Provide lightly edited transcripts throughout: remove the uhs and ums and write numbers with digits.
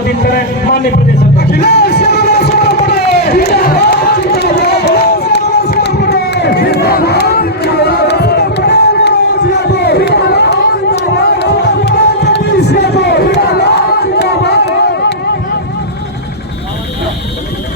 संबोधित करें माननीय प्रदेश अध्यक्ष।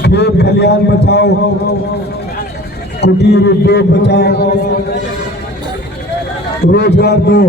खेत खलियान बचाओ, कुटीर उद्योग बचाओ, रोजगार दो।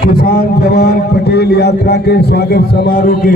किसान जवान पटेल यात्रा के स्वागत समारोह के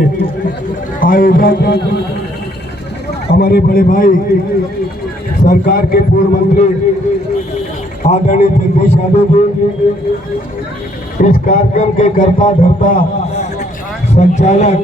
आयोजक हमारे बड़े भाई सरकार के पूर्व मंत्री आदरणीय जगदीश यादव जी, इस कार्यक्रम के कर्ता धर्ता संचालक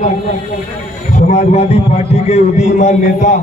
समाजवादी पार्टी के उदीयमान नेता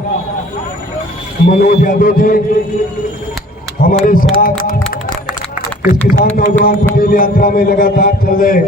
मनोज यादव जी, हमारे साथ इस किसान नौजवान पटेल यात्रा में लगातार चल रहे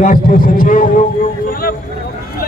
राष्ट्रीय सचिव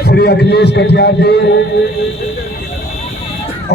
श्री अखिलेश कटियार जी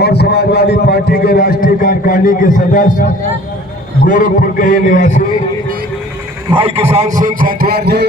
और समाजवादी पार्टी के राष्ट्रीय कार्यकारिणी के सदस्य गोरखपुर के निवासी भाई किसान सिंह सेठवार जी,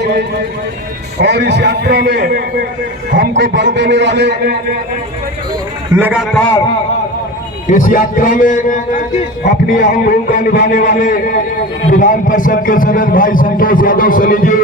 और इस यात्रा में हमको बल देने वाले, लगातार इस यात्रा में अपनी अहम भूमिका निभाने वाले विधान परिषद के सदस्य भाई संतोष यादव सनी जी,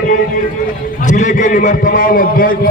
जिले के निवर्तमान अध्यक्ष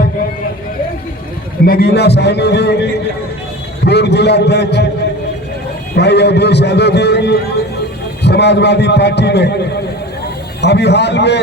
नगीना साहनी जी, पूर्व जिला अध्यक्ष भाई अवधेश यादव जी, समाजवादी पार्टी में अभी हाल में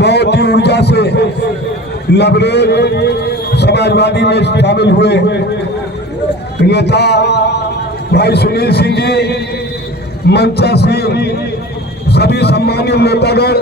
बहुत ही ऊर्जा से लबरेज समाजवादी में शामिल हुए नेता भाई सुनील सिंह जी, मंचा सिंह, सभी सम्मानित नेतागण,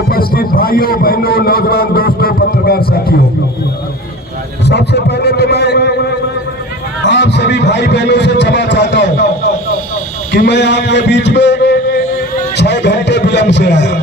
उपस्थित भाइयों बहनों, नौजवान दोस्तों, पत्रकार साथियों, सबसे पहले तो मैं आप सभी भाई बहनों से क्षमा चाहता हूं कि मैं आपके बीच में 6 घंटे विलंब से आया,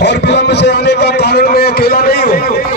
और विलंब से आने का कारण मैं अकेला नहीं हूं।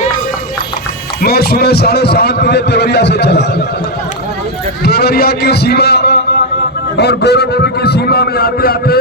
मैं सुबह 7:30 बजे देवरिया से चला। देवरिया की सीमा और गोरखपुर की सीमा में आते आते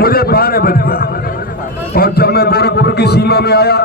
मुझे 12 बज गया, और जब मैं गोरखपुर की सीमा में आया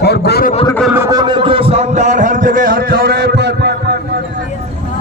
और गोरखपुर के लोगों ने जो शानदार हर जगह हर चौराहे पर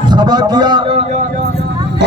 सभा किया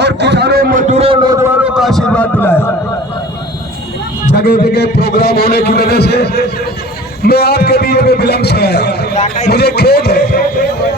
और किसानों, मजदूरों, नौजवानों का आशीर्वाद दिलाया, जगह जगह प्रोग्राम होने की वजह से मैं आपके बीच में विलंब से आया। मुझे खेद है,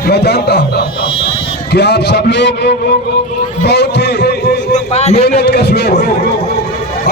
मैं जानता हूं कि आप सब लोग बहुत ही मेहनतकश लोग हो,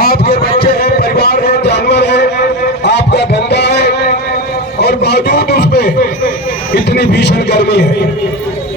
आपके बच्चे हैं, परिवार है, जानवर है, आपका धंधा है, और बावजूद उसमें इतनी भीषण गर्मी है।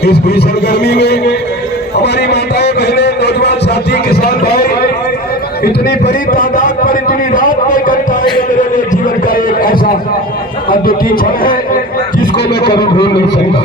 इस भीषण गर्मी में हमारी माताएं, बहनें, नौजवान साथी, किसान भाई इतनी बड़ी तादाद पर इतनी रात में इकट्ठा है, मेरे लिए जीवन का एक ऐसा अद्वितीय क्षण है जिसको मैं कभी भूल नहीं सकता।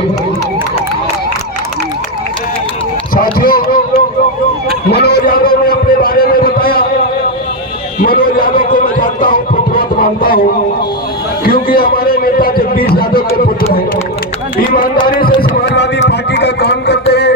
साथियों, मनोज यादव ने अपने बारे में बताया। मनोज यादव को मैं जानता हूँ, पुत्रवत मानता हूँ, क्योंकि हमारे नेता जगदीश यादव के पुत्र हैं। ईमानदारी से समाजवादी पार्टी का काम करते हैं,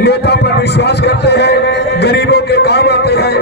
नेता पर विश्वास करते हैं, गरीबों के काम आते हैं,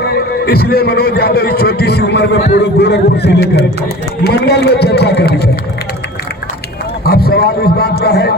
इसलिए मनोज यादव इस छोटी सी उम्र में पूरे गोरखपुर से लेकर मंडल में चर्चा करनी चाहिए। अब सवाल इस बात का है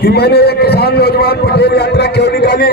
कि मैंने एक किसान नौजवान पटेल यात्रा क्यों निकाली।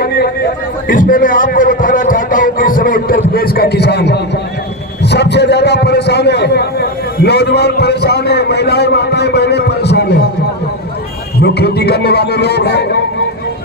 इसमें मैं आपको बताना चाहता हूं कि इस समय उत्तर प्रदेश का किसान सबसे ज्यादा परेशान है, नौजवान परेशान है, महिलाएं, माताएं, बहनें परेशान है। जो खेती करने वाले लोग हैं,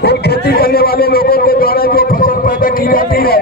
उन खेती करने वाले लोगों के द्वारा जो फसल पैदा की जाती है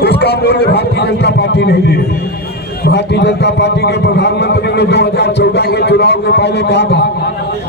उसका मूल्य भारतीय जनता पार्टी नहीं दे रही। भारतीय जनता पार्टी के प्रधानमंत्री ने 2014 के चुनाव के पहले कहा था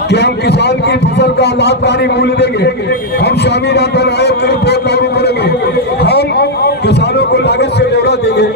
कि हम किसान की फसल का लाभकारी मूल्य देंगे, हम स्वामीनाथन आयोग की रिपोर्ट लागू करेंगे, हम किसानों को लागत से जोड़ा देंगे,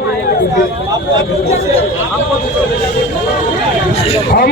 हम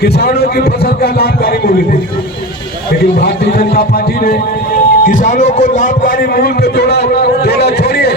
किसानों की फसल का लाभकारी मूल्य देंगे। लेकिन भारतीय जनता पार्टी ने किसानों को लाभकारी मूल्य पे जोड़ा देना छोड़िए,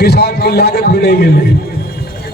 किसान की लागत भी नहीं मिल रही।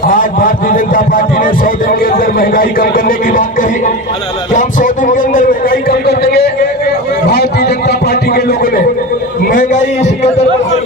आज भारतीय जनता पार्टी ने 100 दिन के अंदर महंगाई कम करने की बात कही कि हम 100 दिन के अंदर महंगाई कम कर देंगे। भारतीय जनता पार्टी के लोगों ने महंगाई इस कदर बढ़ाई,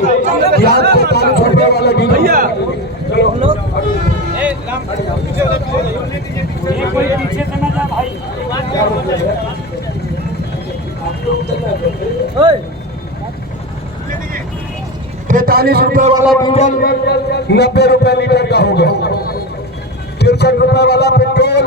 आज 45 रुपए वाला डीजल कोई पीछे से ना जा भाई। 43 रुपए वाला डीजल 90 रुपए लीटर का हो गया। 63 रुपए वाला पेट्रोल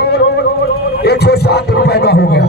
160 रुपए का हो गया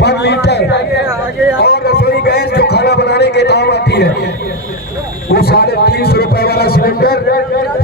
पर लीटर। और रसोई गैस जो खाना बनाने के काम आती है वो 350 रुपए वाला सिलेंडर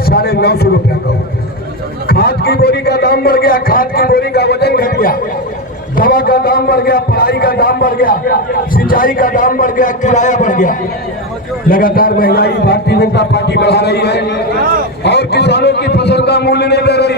950 रुपए का हो गया। खाद की बोरी का दाम बढ़ गया, खाद की बोरी का वजन घट गया, दवा का दाम बढ़ गया, पढ़ाई का दाम बढ़ गया, सिंचाई का दाम बढ़ गया, किराया बढ़ गया। लगातार महंगाई भारतीय जनता पार्टी बढ़ा रही है और किसानों की फसल का मूल्य नहीं दे रही।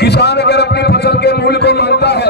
किसान अगर अपनी फसल के मूल्य को मानता है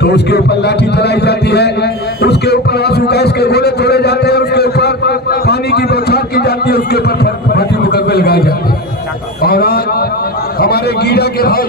तो उसके ऊपर लाठी चलाई जाती है, उसके ऊपर आंसू गैस के गोले छोड़े जाते हैं, उसके ऊपर पानी की बौछार की जाती है, उसके ऊपर फर्जी मुकदमे लगाए जाते हैं। और आज हमारे गीडा के भाई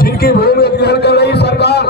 जिनकी भूमि अधिग्रहण कर रही सरकार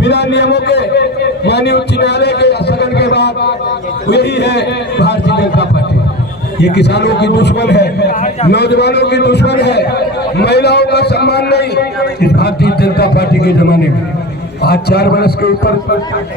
बिना नियमों के माननीय उच्च न्यायालय के स्थगन के बाद यही है भारतीय जनता पार्टी। ये किसानों की दुश्मन है, नौजवानों की दुश्मन है, महिलाओं का सम्मान नहीं। इस भारतीय जनता पार्टी के जमाने में आज 4 वर्ष के ऊपर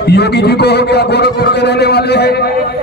योगी जी को हो गया, गोरखपुर के रहने वाले हैं।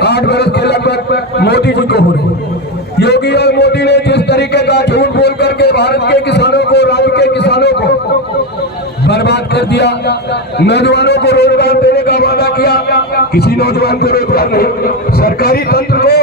8 वर्ष के लगभग मोदी जी को हो रहे। योगी और मोदी ने जिस तरीके का झूठ बोल करके भारत के किसानों को, राज्य के किसानों को बर्बाद कर दिया, नौजवानों को रोजगार देने का वादा किया, किसी नौजवान को रोजगार नहीं, सरकारी तंत्र को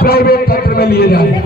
प्राइवेट तंत्र में लिए जा रहे।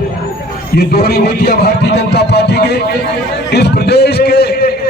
ये दोहरी नीतियां भारतीय जनता पार्टी के इस प्रदेश के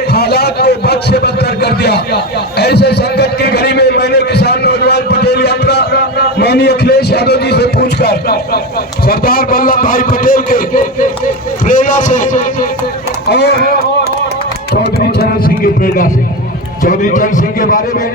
हालात को बद से बदतर कर दिया। ऐसे संकट की घड़ी में मैंने किसान नौजवान पटेल यात्रा माननीय अखिलेश यादव जी से पूछकर सरदार वल्लभ भाई पटेल के प्रेरणा से और चौधरी चरण सिंह की प्रेरणा से, चौधरी चरण सिंह के बारे में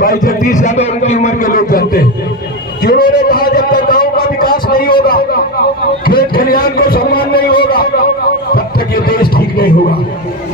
भाई जगदीश यादव उनकी उम्र के लोग जानते हैं कि उन्होंने कहा जब तक गांव का विकास नहीं होगा, खेत खलिहान को सम्मान नहीं होगा, तब तक ये देश ठीक नहीं होगा।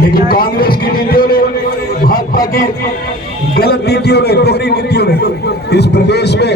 लेकिन कांग्रेस की नीतियों ने, भाजपा की गलत नीतियों ने, दोहरी नीतियों ने इस प्रदेश में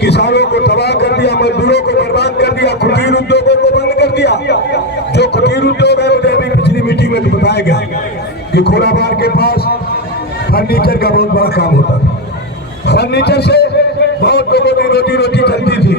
किसानों को तबाह कर दिया, मजदूरों को बर्बाद कर दिया, कुटीर उद्योगों को बंद कर दिया। जो कुटीर उद्योग है मुझे अभी पिछली मीटिंग में बताया गया कि खोराबार के पास फर्नीचर का बहुत बड़ा काम होता था। फर्नीचर से बहुत लोगों की रोटी चलती थी।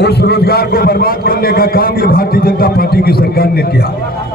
उस रोजगार को बर्बाद करने का काम ये भारतीय जनता पार्टी की सरकार ने किया।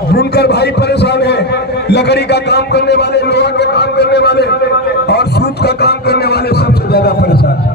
बुनकर भाई परेशान है, लकड़ी का काम करने वाले, लोहा के काम करने वाले और सूत का काम करने वाले सबसे ज्यादा परेशान है।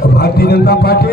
और भारतीय जनता पार्टी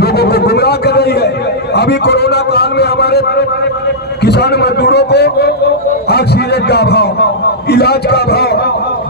लोगों को गुमराह कर रही है। अभी कोरोना काल में हमारे किसान मजदूरों को ऑक्सीजन का अभाव, इलाज का अभाव,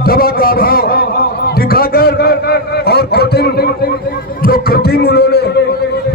दवा का अभाव दिखाकर और कृत्रिम उन्होंने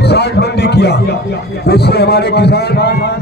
साठबंदी किया, उससे हमारे किसान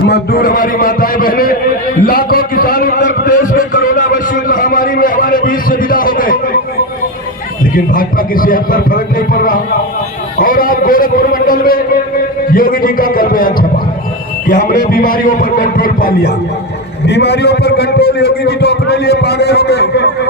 मजदूर, हमारी माताएं बहनें, लाखों किसान उत्तर प्रदेश में कोरोना वैश्विक महामारी में हमारे बीच से विदा हो गए। लेकिन भाजपा की सेहत पर फर्क नहीं पड़ रहा। और आज गोरखपुर मंडल में योगी जी का कल बयान छपा कि हमने बीमारियों पर कंट्रोल पा लिया। बीमारियों पर कंट्रोल योगी जी तो अपने लिए पा गए हो गए,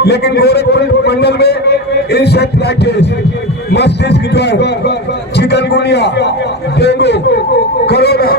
लेकिन गोरखपुर मंडल में इंसेफ्लाइटिस, मस्तिष्क ज्वर, चिकनगुनिया, डेंगू, कोरोना,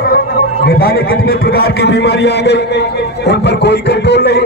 न जाने कितने प्रकार की बीमारियां आ गई, उन पर कोई कंट्रोल नहीं।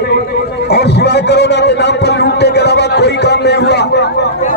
और सिवाय कोरोना के नाम पर लूटने के अलावा कोई काम नहीं हुआ।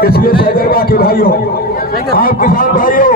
इसलिए सहजरवा के भाइयों, आप किसान भाइयों,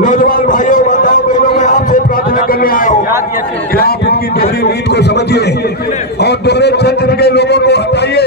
नौजवान भाइयों, माताओं बहनों, मैं आपसे प्रार्थना करने आया हूँ कि आप इनकी दोहरी नीति को समझिए और दोहरे क्षेत्र के लोगों को हटाइए।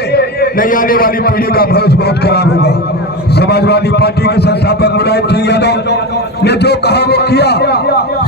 नहीं आने वाली पीढ़ी का भविष्य बहुत खराब होगा। समाजवादी पार्टी के संस्थापक मुलायम सिंह यादव ने जो कहा वो किया।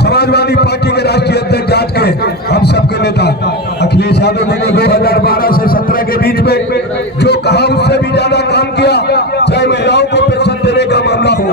समाजवादी पार्टी के राष्ट्रीय अध्यक्ष आज के हम सबके नेता अखिलेश यादव जी ने 2012 से 17 के बीच में जो कहा उससे भी ज्यादा काम किया। चाहे महिलाओं को पेंशन देने का मामला हो,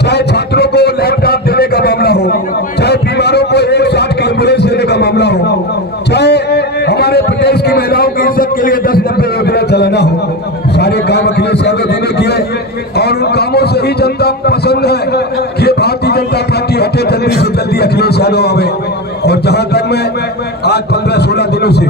चाहे छात्रों को लैपटॉप देने का मामला हो, चाहे बीमारों को 160 की एम्बुलेंस देने का मामला हो, चाहे हमारे प्रदेश की महिलाओं की इज्जत के लिए 10-90 योजना चलाना हो, सारे काम अखिलेश यादव जी ने किए। और उन कामों से ही जनता पसंद है कि भारतीय जनता पार्टी हटे, जल्दी से जल्दी अखिलेश यादव आवे। और जहां तक मैं आज 15-16 दिनों से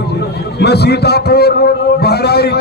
मैं सीतापुर, बहराइच,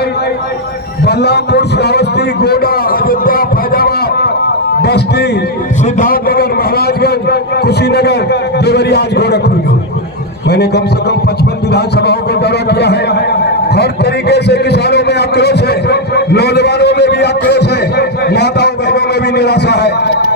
बल्लापुर, श्रावस्ती, गोंडा, अयोध्या, फैजाबाद, बस्ती, सिद्धार्थनगर, महाराजगंज, कुशीनगर, देवरिया, आज गोरखपुर में मैंने कम से कम 55 विधानसभाओं का दौरा किया है। हर तरीके से किसानों में आक्रोश है, नौजवानों में भी आक्रोश है, माताओं बहनों में भी निराशा है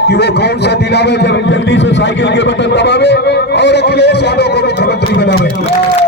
कि वो कौन सा दिन आवे जब जल्दी से साइकिल के बटन दबावे और अखिलेश यादव को मुख्यमंत्री बनावे।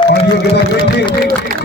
और ये गिरफ्तारी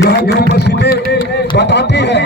यहाँ की उपस्थिति बताती है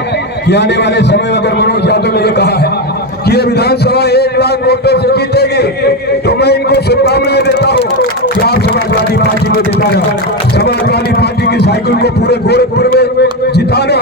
कि आने वाले समय में अगर मनोज यादव ने ये कहा है कि ये विधानसभा 1 लाख वोटों से जीतेगी, तो मैं इनको शुभकामनाएं देता हूँ कि आप समाजवादी पार्टी को जिताना, समाजवादी पार्टी की साइकिल को पूरे गोरखपुर में जिताना।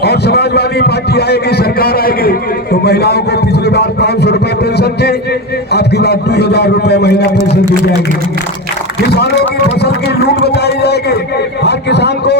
और समाजवादी पार्टी आएगी, सरकार आएगी, तो महिलाओं को पिछली बार 500 रुपए पेंशन थी, आपकी बात 2000 रुपए महीना पेंशन दी जाएगी। किसानों की फसल की लूट बचाई जाएगी, हर किसान को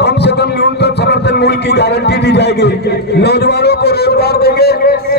कम से कम न्यूनतम समर्थन मूल्य की गारंटी दी जाएगी, नौजवानों को रोजगार देंगे,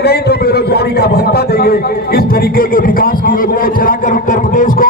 नहीं तो बेरोजगारी का भत्ता देंगे। इस तरीके के विकास की योजनाएं चलाकर उत्तर प्रदेश को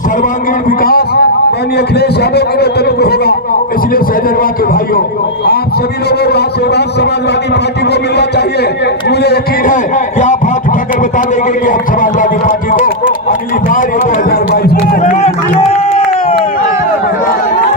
सर्वांगीण विकास माननीय अखिलेश यादव के नेतृत्व में होगा। इसलिए सहजनवा के भाइयों, आप सभी लोगों को आशीर्वाद समाजवादी पार्टी को मिलना चाहिए। मुझे यकीन है कि आप हाथ उठाकर बता देंगे कि हम समाजवादी पार्टी को अगली बार 2022 में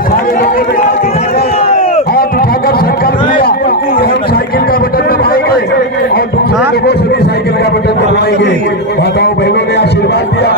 सारे लोगों ने हाथ उठाकर संकल्प लिया कि हम साइकिल का बटन दबाएंगे और दूसरे लोगों से भी साइकिल का बटन दबाएंगे। माताओं बहनों ने आशीर्वाद दिया,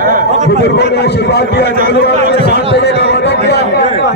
बुजुर्गों ने आशीर्वाद दिया, नौजवानों ने साथ देने का वादा किया।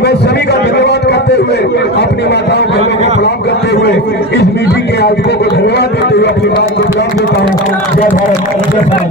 मैं सभी का धन्यवाद करते हुए, अपनी माताओं बहनों को प्रणाम करते हुए, इस मीटिंग के आयोजकों को धन्यवाद देते हुए अपनी बात को विराम देता हूँ। जय भारत, जय समाज।